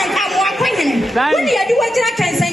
Frank Amoakohene. When you do what you can say,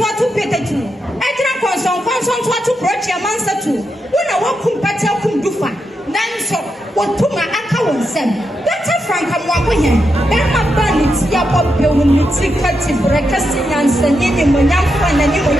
what to pay to. Ejina konson to what to approach your master to. When I walk compatible kumdufa. Nanso, what to my account sem. Dr Frank Amoakohene. Then my bandits, ya pop bill with me ticket breakfast and sending him when I'm fine and you will.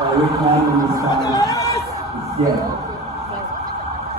Original minister is here. Yes.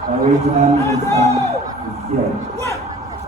The original minister is here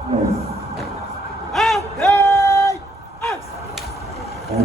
with us, and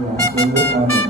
we are very honored.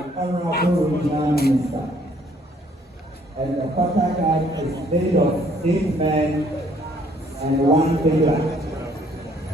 The honorable original minister, and the quarter guard is made of 8 men and 1 finger,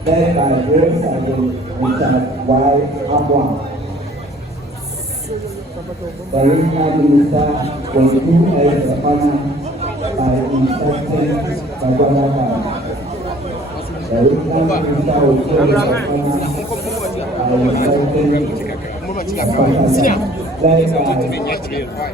led by Grace Adum, Richard Y. Adum. The original minister was put as the honor by instructing the governor. The original minister was put as the honor by instructing the governor. Led by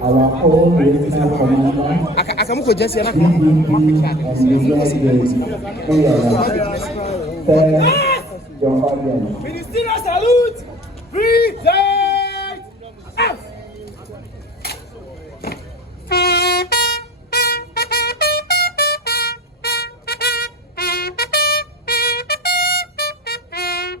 our own regional commander, Ministerial salute! Present! Out!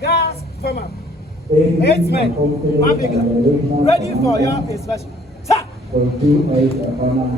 Gas farmer. 8 men, 1 bigger. Ready for your inspection. Sir! For 2 days of honor,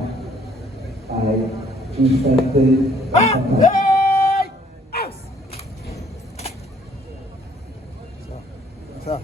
I inspected. Sir.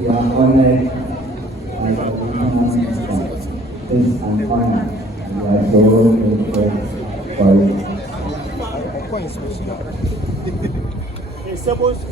You are honored by the original minister. This is an honor. You are so grateful for it.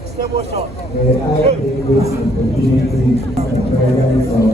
Stable shot. May I take this opportunity the presence of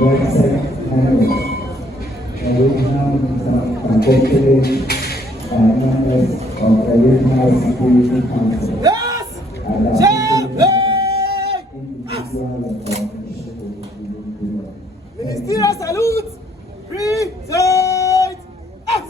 Dr. the original minister, convicted by members of the Regional Security Council. Yes! And Ministerial salute! Present! Us!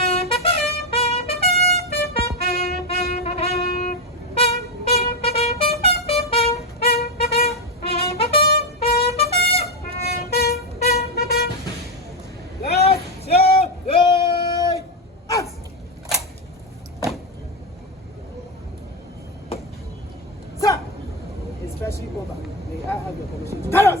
Especially over. May I have your permission to tell us?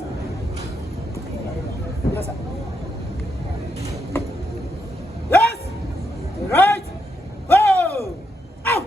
Yes, sir. Yes! Right! Ho! Out!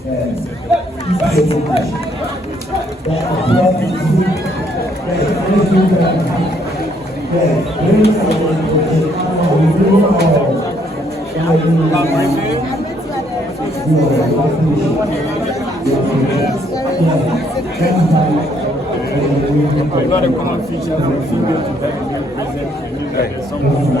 Not a common feature for female to have a male president. There's someone who the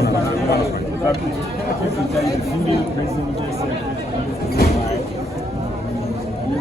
female president just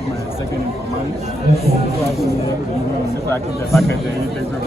my second in command. If I keep the bucket, then you take the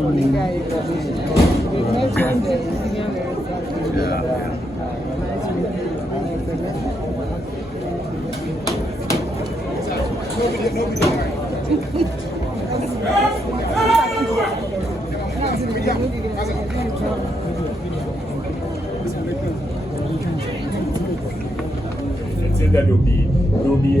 That will be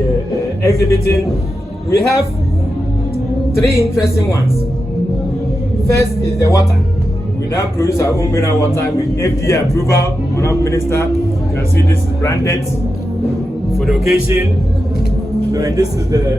exhibiting. We have 3 interesting ones. First is the water. We now produce our own mineral water with FDA approval. Honorable Minister, you can see this is branded for the occasion. And this is the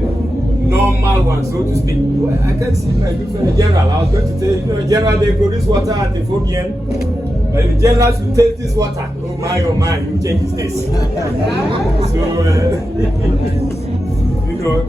normal one, so to speak. Well, I can see my good friend, the general. I was going to say, general, they produce water at the Phobian. But if the general should taste this water, oh my, you change his taste. So,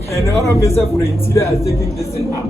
and the other minister for the interior is taking this thing up.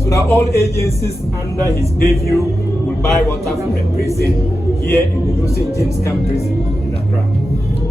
So that all agencies under his purview will buy water from the prison here in the St. James Camp prison in Accra.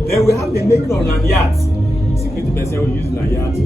Then we have the making of lanyards. Security personnel will use lanyards.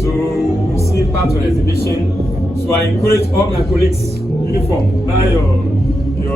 So we see part of the exhibition. So I encourage all my colleagues, uniform, buy your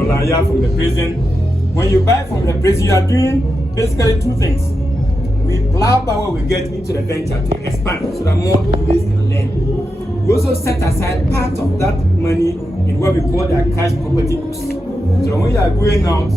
lanyard from the prison. When you buy from the prison, you are doing basically two things. We plow power we get into the venture to expand so that more police can learn. We also set aside part of that money in what we call their cash property books. So when you are going out,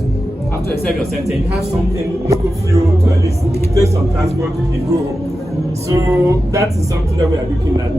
after you serve your sentence, you have something, local fuel to at least take some transport and go home. So that is something that we are looking at.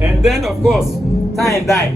And then, of course, tie and dye.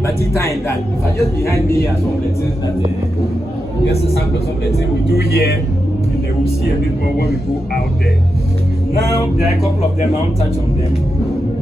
But tie and dye. If I just behind me are some of the things that, yes, a sample of some of the things we do here, and they will see a bit more when we go out there. Now, there are a couple of them, I won't touch on them.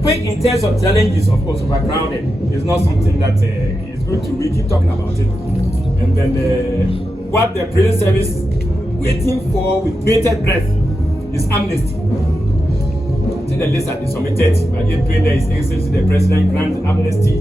Quick in terms of challenges, of course, overcrowded. It's not something that is good to, we keep talking about it. And then what the prison service is waiting for with bated breath is amnesty. I think the list has been submitted. I just pray that His Excellency the President grants amnesty.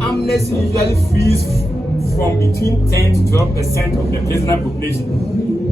Amnesty usually frees from between 10 to 12% of the prisoner population.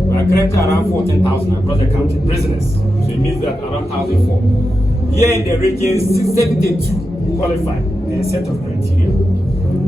We are currently around 14,000 across the country prisoners. So it means that around 1,004. Here in the region, 672 qualify a set of criteria.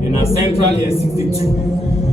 In our central here, 62.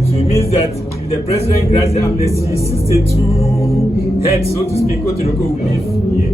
So it means that if the president grants the amnesty, 62 heads, so to speak, Otoroko will live here.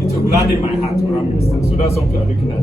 It will gladden my heart, Prime Minister. So that's something we're looking at.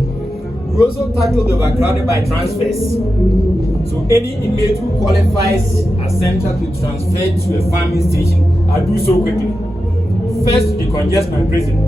We also tackle the overcrowded by transfers. So any inmate who qualifies as central to transfer to a farming station, I do so quickly. First, to decongest my prison.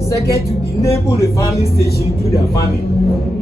Second, to enable the farming station to do their farming.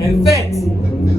And third,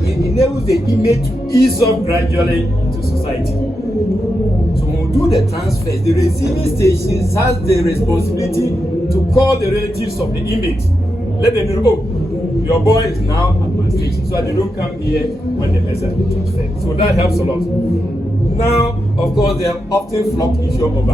it enables the inmate to ease off gradually to society. So when we do the transfers, the receiving stations has the responsibility to call the relatives of the inmate. Let them know, oh, your boy is now at my station, so they don't come here when the person is transferred. So that helps a lot. Now, of course, there are often flock issue of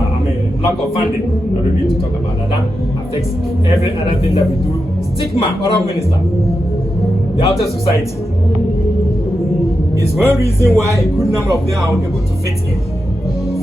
lack of funding. I don't need to talk about that. That affects every other thing that we do. Stigma, Honorable Minister, the outer society is one reason why a good number of them are unable to fit in.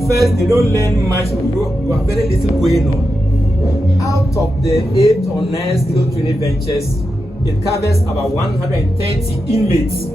First, they don't learn much. We have very little going on. Out of the 8 or 9 skill training ventures, it covers about 130 inmates.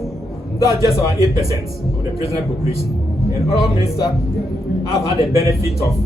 That's just about 8% of the prisoner population. And Honorable Minister, I've had the benefit of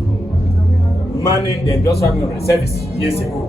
manning the industrial of the service years ago.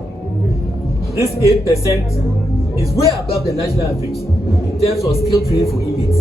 This 8% is way above the national average in terms of skill training for inmates.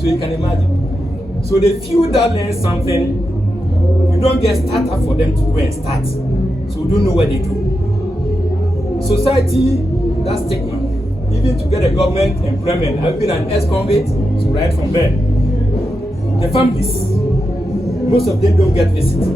So you can imagine. So the few that learn something, we don't get startup for them to go and start. So we don't know what they do. Society, that's stigma. Even to get a government employment, I've been an ex-convict, so right from there. The families, most of them don't get visits.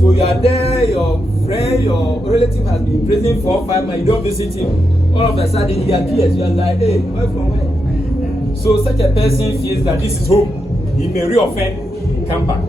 So you are there, your friend, your relative has been in prison for 5 months, you don't visit him. All of a sudden he appears, you are like, hey, where from where? So such a person feels that this is home. He may reoffend and come back.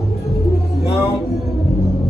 Now,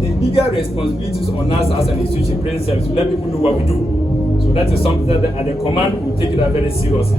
the bigger responsibilities on us as an institution, prison service, to let people know what we do. So that is something that at the command we take it very seriously.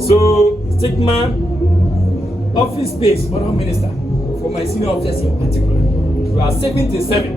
So stigma, office space, Honorable Minister, for my senior officers in particular, we are 77,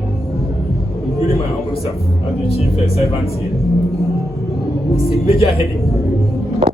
including my humble self as the chief servant here. It's a major headache.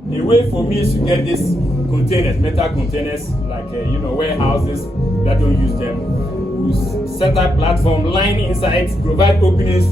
The way for me is to get these containers, metal containers, like warehouses that don't use them. We set up platform, line inside, provide openings,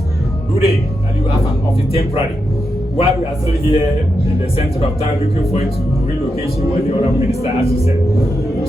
do they, and you have an office temporary. While we are still here in the center of town looking forward to relocation when the other minister has to say.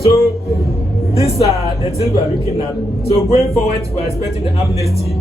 So these are the things we are looking at. So going forward, we are expecting the amnesty,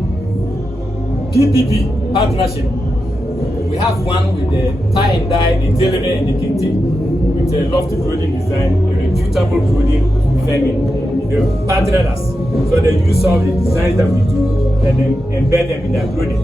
PPP partnership. We have one with the tie and dye, the tailoring and the kente, with a lofty building design. reputable clothing firm. They partnered us. So they use all the designs that we do and then embed them in their clothing.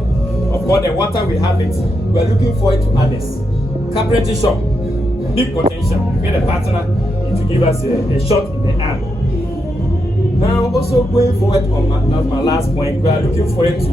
Of course, the water we have it, we are looking for it to others. Carpentry shop, big potential. We get a partner to give us a shot in the arm. Now, also going forward on my last point, we are looking for it to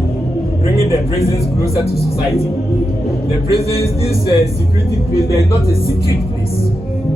bringing the prisons closer to society. The prisons, this security place, they are not a secret place.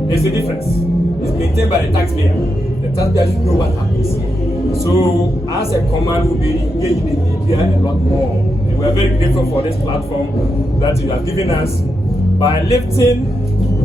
There's a difference. It's maintained by the taxpayer. The taxpayer should know what happens. So, as a command, we'll be engaging the media a lot more. And we are very grateful for this platform that you have given us by lifting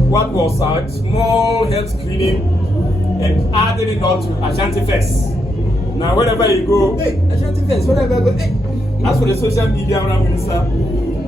what was our small health screening and adding it on to Ashanti Fest. Now, wherever you go, hey, Ashanti Fest, wherever you go, hey. As for the social media, Minister,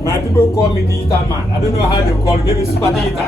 my people call me digital man. I don't know how they call me, maybe super digital.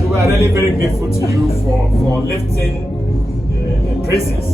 So we are really very grateful to you for lifting the prisons.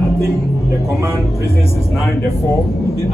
I think the command prisons is now in the 4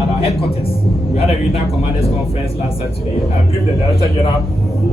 at our headquarters. We had a regional commanders conference last Saturday. I briefed the Director General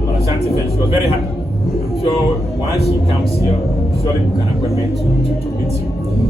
of Ashanti Fest. She was very happy. So once she comes here, surely we can appointment to meet you.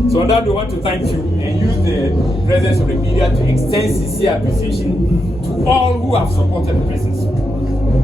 So on that, we want to thank you and use the presence of the media to extend sincere appreciation to all who have supported the prisons.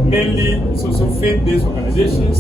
Mainly social faith-based organizations,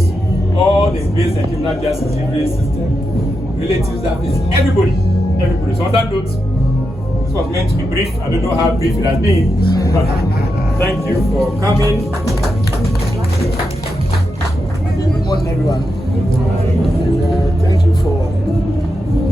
all the based and criminal justice delivery system, relatives, that is everybody. So on that note, this was meant to be brief. I don't know how brief it has been, but thank you for coming. Good morning, everyone. And, thank you for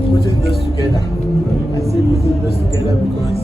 putting this together. I say putting this together because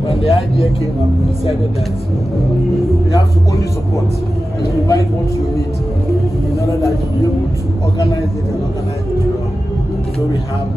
when the idea came up, we decided that we have to only support and provide what you need in order that you'll be able to organize it and organize it well. So we have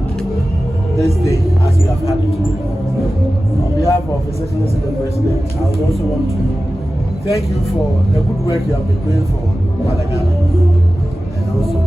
this day as we have had it. On behalf of His Excellency the President, I would also want to thank you for the good work you have been doing for Malagana, and also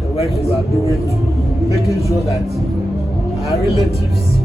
the work you are doing to making sure that our relatives,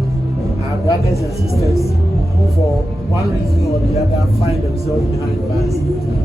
our brothers and sisters who for one reason or the other find themselves behind bars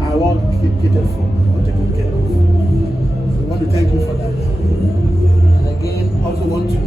are well catered for or taken care of. So we want to thank you for that. And again, also want to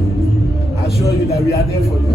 assure you that we are there for you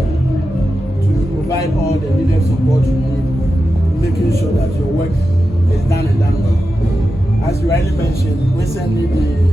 to provide all the needed support you need, making sure that your work is done and done well. As you rightly mentioned, recently the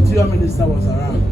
Interior Minister was around.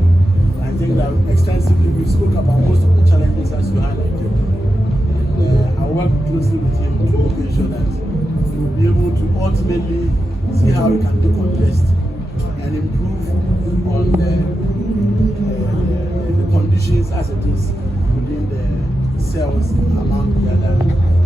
I think that extensively we spoke about most of the challenges as you highlighted. And I work closely with him to make sure that we will be able to ultimately see how we can decongest and improve on the conditions as it is within the cells among the other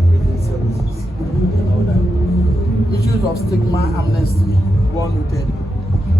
prison services and all that. Issues of stigma, amnesty, well noted.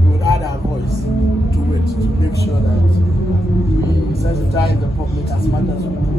We would add our voice to it to make sure that we sensitize the public as much as we can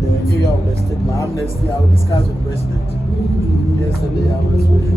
in the area of the stigma. Amnesty, I will discuss with the President. Yesterday I was with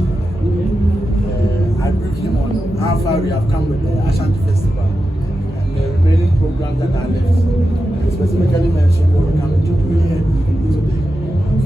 I briefed him on how far we have come with the Ashanti Festival and the remaining programs that are left. And specifically mentioned what we're coming to do here today.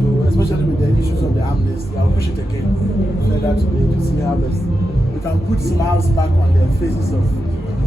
So especially with the issues of the amnesty, I'll push it again further today to see how best we can put smiles back on the faces of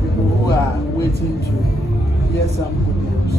people who are waiting to hear some good news.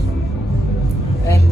And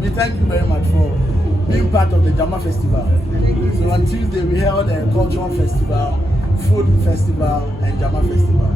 we thank you very much for being part of the Jama Festival. So on Tuesday we held a cultural festival, food festival, and Jama Festival.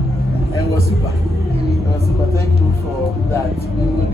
And it was super. It was super. Thank you for that. We will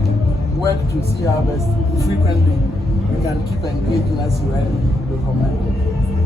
work to see how best frequently we can keep engaging as you rightly recommend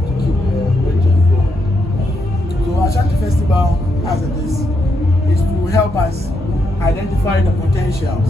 to keep the region going. So Ashanti Festival, as it is to help us identify the potentials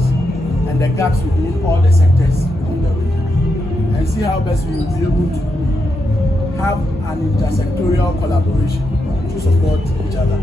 and the gaps within all the sectors in the region and see how best we will be able to have an intersectorial collaboration to support each other.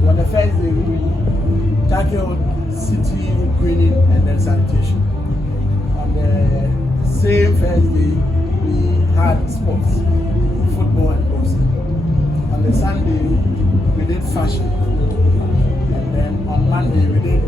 So on the first day we tackled city greening and then sanitation. On the same first day we had sports, football and boxing. On the Sunday, we did fashion. And then on Monday, we did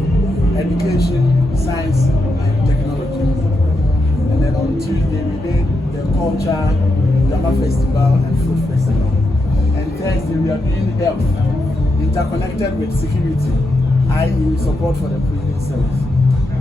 education, science, and technology. And then on Tuesday, we did the culture, Jama Festival, and food festival. And Thursday, we are doing health, interconnected with security, i.e. support for the prison service.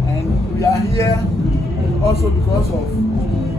And we are here also because of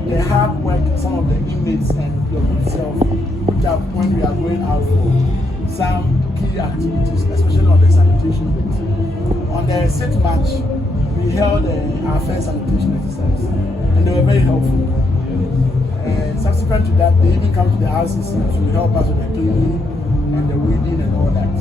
the hard work some of the inmates and your good self put up when we are going out for some key activities, especially on the sanitation bit. On the 6th March, we held our first sanitation exercise, and they were very helpful. Subsequent to that, they even come to the houses to help us with the cleaning and the weeding and all that.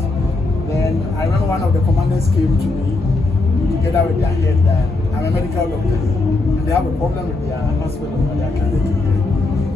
Then I remember one of the commanders came to me together with their head that I'm a medical doctor and they have a problem with their hospital or their clinic.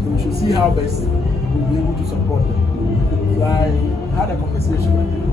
So we should see how best we'll be able to support them. So I had a conversation with him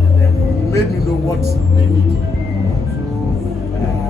and then he made me know what they need. So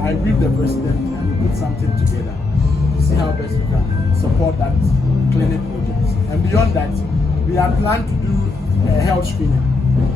I briefed the president and we put something together to see how best we can support that clinic project. And beyond that, we had planned to do a health screening.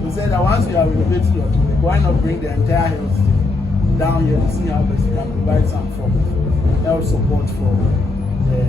We said that once you are renovating your clinic, why not bring the entire health team down here to see how best we can provide some form of health support for the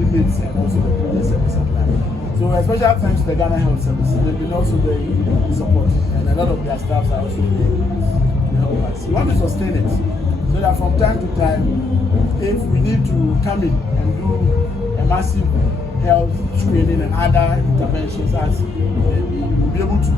inmates and also the prison service at large. So especially thanks to the Ghana Health Service, they've been also very supportive and a lot of their staffs are also there to help us. We want to sustain it so that from time to time, if we need to come in and do a massive health screening and other interventions, as we'll be able to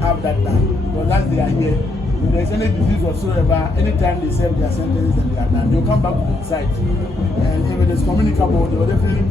have that done. Because as they are here, if there's any disease whatsoever, anytime they serve their sentence and they are done, they'll come back to the site. And if it is communicable, they will definitely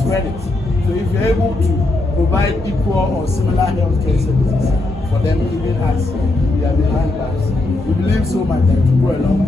spread it. So if you're able to provide equal or similar healthcare services for them, even as we are behind bars, we believe so much that to go along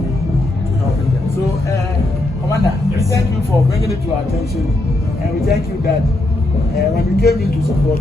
to helping them. So, Commander, we thank you for bringing it to our attention, and we thank you that when we came in to support,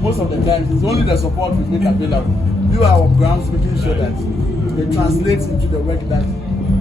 most of the times it's only the support we make available. You are on grounds making sure that it translates into the work that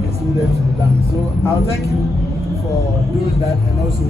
is needed to be done. So I'll thank you for doing that, and also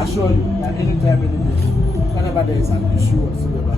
assure you that anytime, any day, whenever there is an issue whatsoever,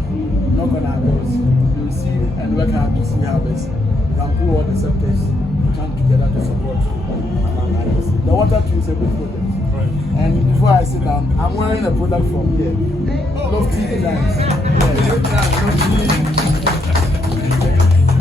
knock on our doors. You will see and work hard to see how best we can pull all the sectors come together to support among others. The water tree is a good project. Right. And before I sit down, I'm wearing a product from here. Lofty Designs.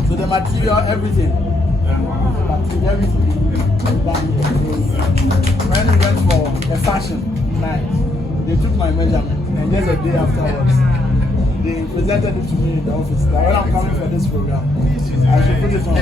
So the material, everything. Everything is done here. So when we went for a fashion night, they took my measurement, and just a day afterwards, they presented it to me in the office. That when I'm coming for this program, I should put it on.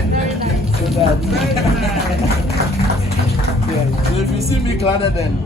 So that yeah. So if you see me cladded then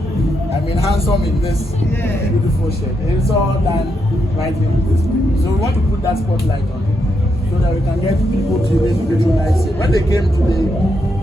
handsome in this beautiful shirt. It's all done right here in this place. So we want to put that spotlight on it so that we can get people to really patronize it. When they came today,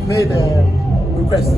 made a request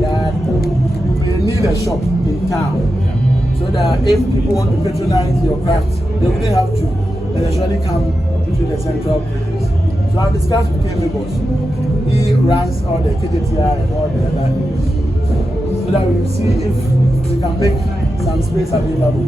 that we need a shop in town. So that if people want to patronize your craft, they wouldn't have to. They actually come to the Central Prisons. So I discussed with him because he runs all the KJTR and all the other things. So that we will see if we can make some space available.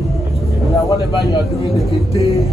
So that whatever you are doing, the kente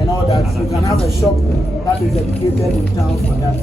and all that, you can have a shop that is dedicated in town for that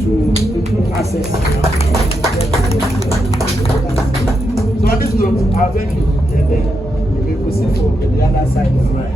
to improve access. So on this note, I'll thank you, and then we will proceed for the other side as well.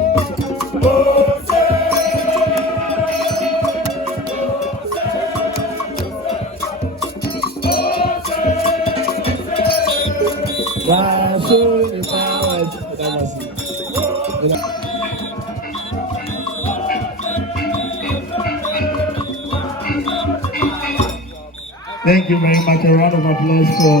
Thank you very much. A round of applause for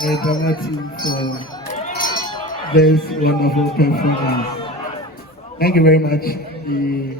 the drama team for this wonderful performance. Thank you very much. The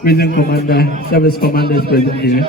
prison commander, service commander is present here,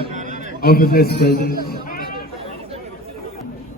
officers present.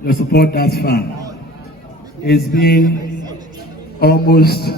Your support thus far. It's been almost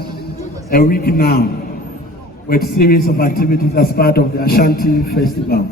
a week now with a series of activities as part of the Ashanti Festival.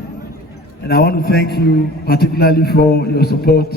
And I want to thank you particularly for your support,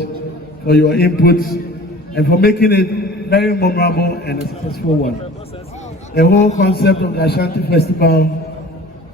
for your inputs, and for making it very memorable and a successful one. The whole concept of the Ashanti Festival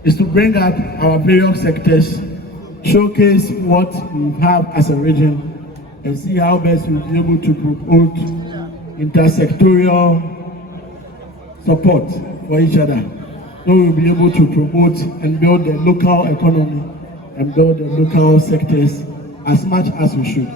is to bring up our various sectors, showcase what we have as a region, and see how best we'll be able to promote intersectorial support for each other. So we'll be able to promote and build the local economy and build the local sectors as much as we should.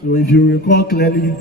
So if you recall clearly,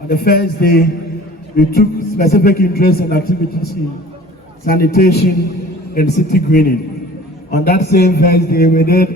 on the first day, we took specific interest in activities in sanitation and city greening. On that same first day, we did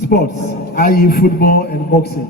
sports, i.e. football and boxing.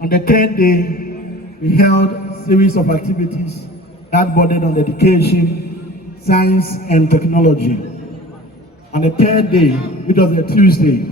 On the third day, we held a series of activities that bordered on education, science and technology. On the third day, which was a Tuesday,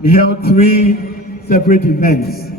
we held 3 separate events: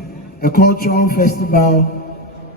a cultural festival,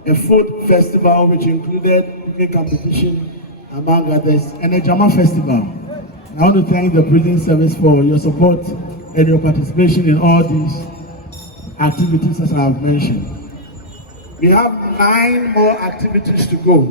a food festival which included cooking competition among others, and a drama festival. I want to thank the prison service for your support and your participation in all these activities as I have mentioned. We have 9 more activities to go,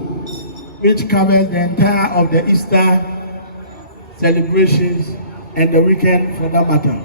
which covers the entire of the Easter celebrations and the weekend for that matter.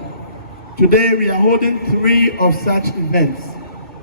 Today we are holding 3 of such events,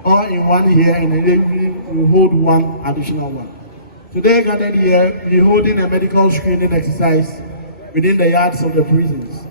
all in one here, and in the evening we will hold 1 additional one. Today gathered here, we are holding a medical screening exercise within the yards of the prisons.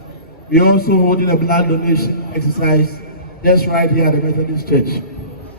We are also holding a blood donation exercise just right here at the Methodist Church.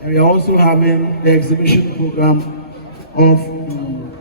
And we are also having the exhibition program of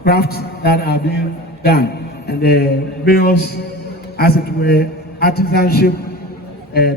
crafts that are being done and the various, as it were, artisanship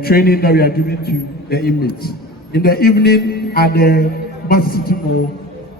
training that we are giving to the inmates. In the evening at the Kumasi City Mall,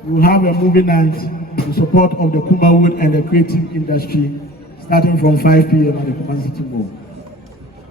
we will have a movie night in support of the Kumawood and the creative industry starting from 5 p.m. at the Kumasi City Mall.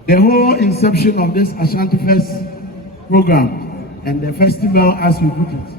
The whole inception of this Ashanti Fest program and the festival, as we put it,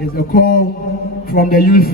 is a call from the youth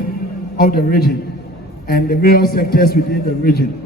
of the region and the various sectors within the region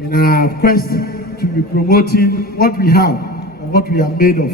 in our quest to be promoting what we have and what we are made of.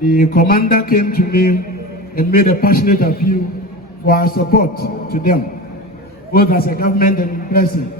The commander came to me and made a passionate appeal for our support to them, both as a government and in person,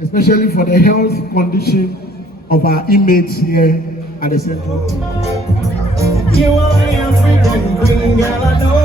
especially for the health condition of our inmates here at the Central. You are African queen, girl, I know.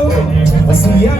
See, I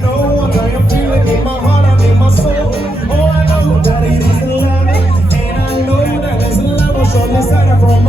know what I am feeling in my heart and in my soul. Oh, I know that it is love, and I know that it's love on the side from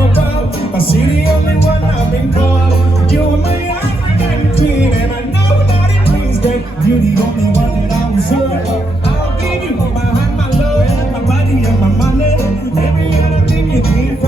I see the only one I've been called. You're my African queen, and I know that it means that you're the only one that I was worth. I'll give you my heart, my love, my body, and my money. Every other thing you think for.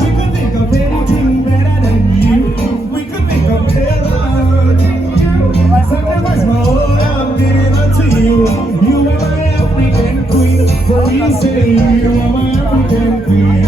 We could think of anything better than you. We could think of better than you. Sacrifice my whole life, giving it to you. You are my African queen. For you say you are my African queen.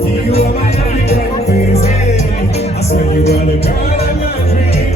You are my African queen. I swear you are the girl of my dream.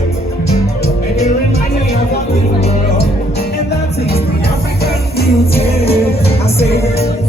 And you remind me of a big world. And that is the African beauty. I say,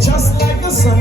just like the sun,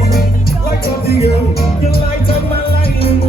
light up the earth, you light up my life.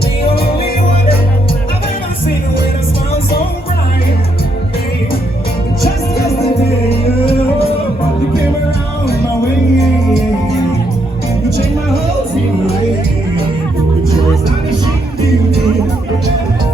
The only one I've ever seen with a smile so bright. Babe, just yesterday, you came around my way. You changed my whole feeling. With your astonishing beauty,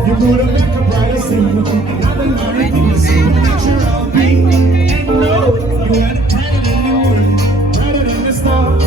you put a make a brighter scene. Another night in the scene, natural being. And no, you had a brighter than the moon, brighter than the stars.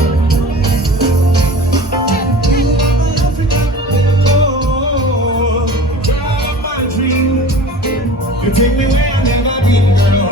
You take me where I've never been, girl.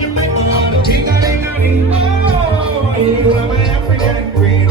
You make my heart a ding-a-ding-a-ding. Oh, you are my African queen.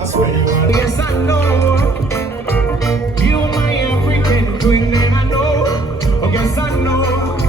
I swear you are. Yes, I know. You are my African queen, and I know. Oh, yes, I know.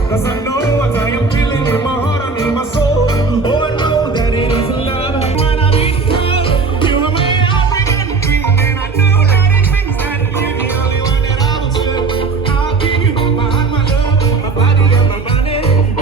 'Cause I know what I am feeling in my heart and in my soul. Oh, I know that it is love. When I meet you, you are my African queen, and I know that it means that you're the only one that I will serve. I'll give you my heart, my love, my body and my money.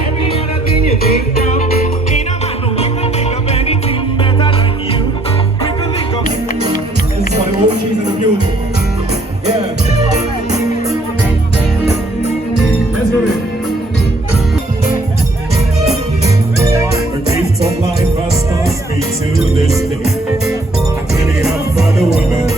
Every other thing you think of. Ain't no man who can think of anything better than you. We can think of. This is for the OGs in the building. Yeah. Let's go. The gift of life has touched me to this day. I give it up for the woman.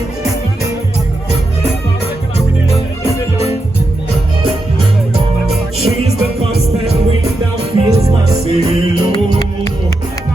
She's the constant wind that fills my city low.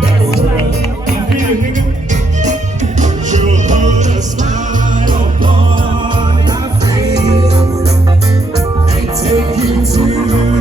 That's right, I'm feeling it. She'll put a smile upon my face and take you to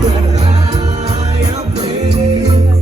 that higher place,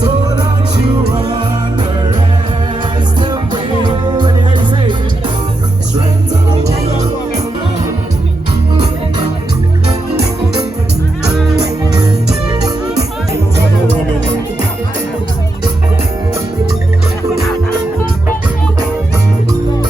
so that you underestimate strength of love.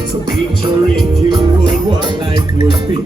So picture if you would what life would be.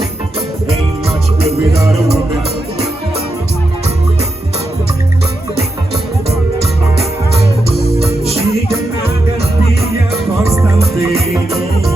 Ain't much good without a woman. She can be a constant thing.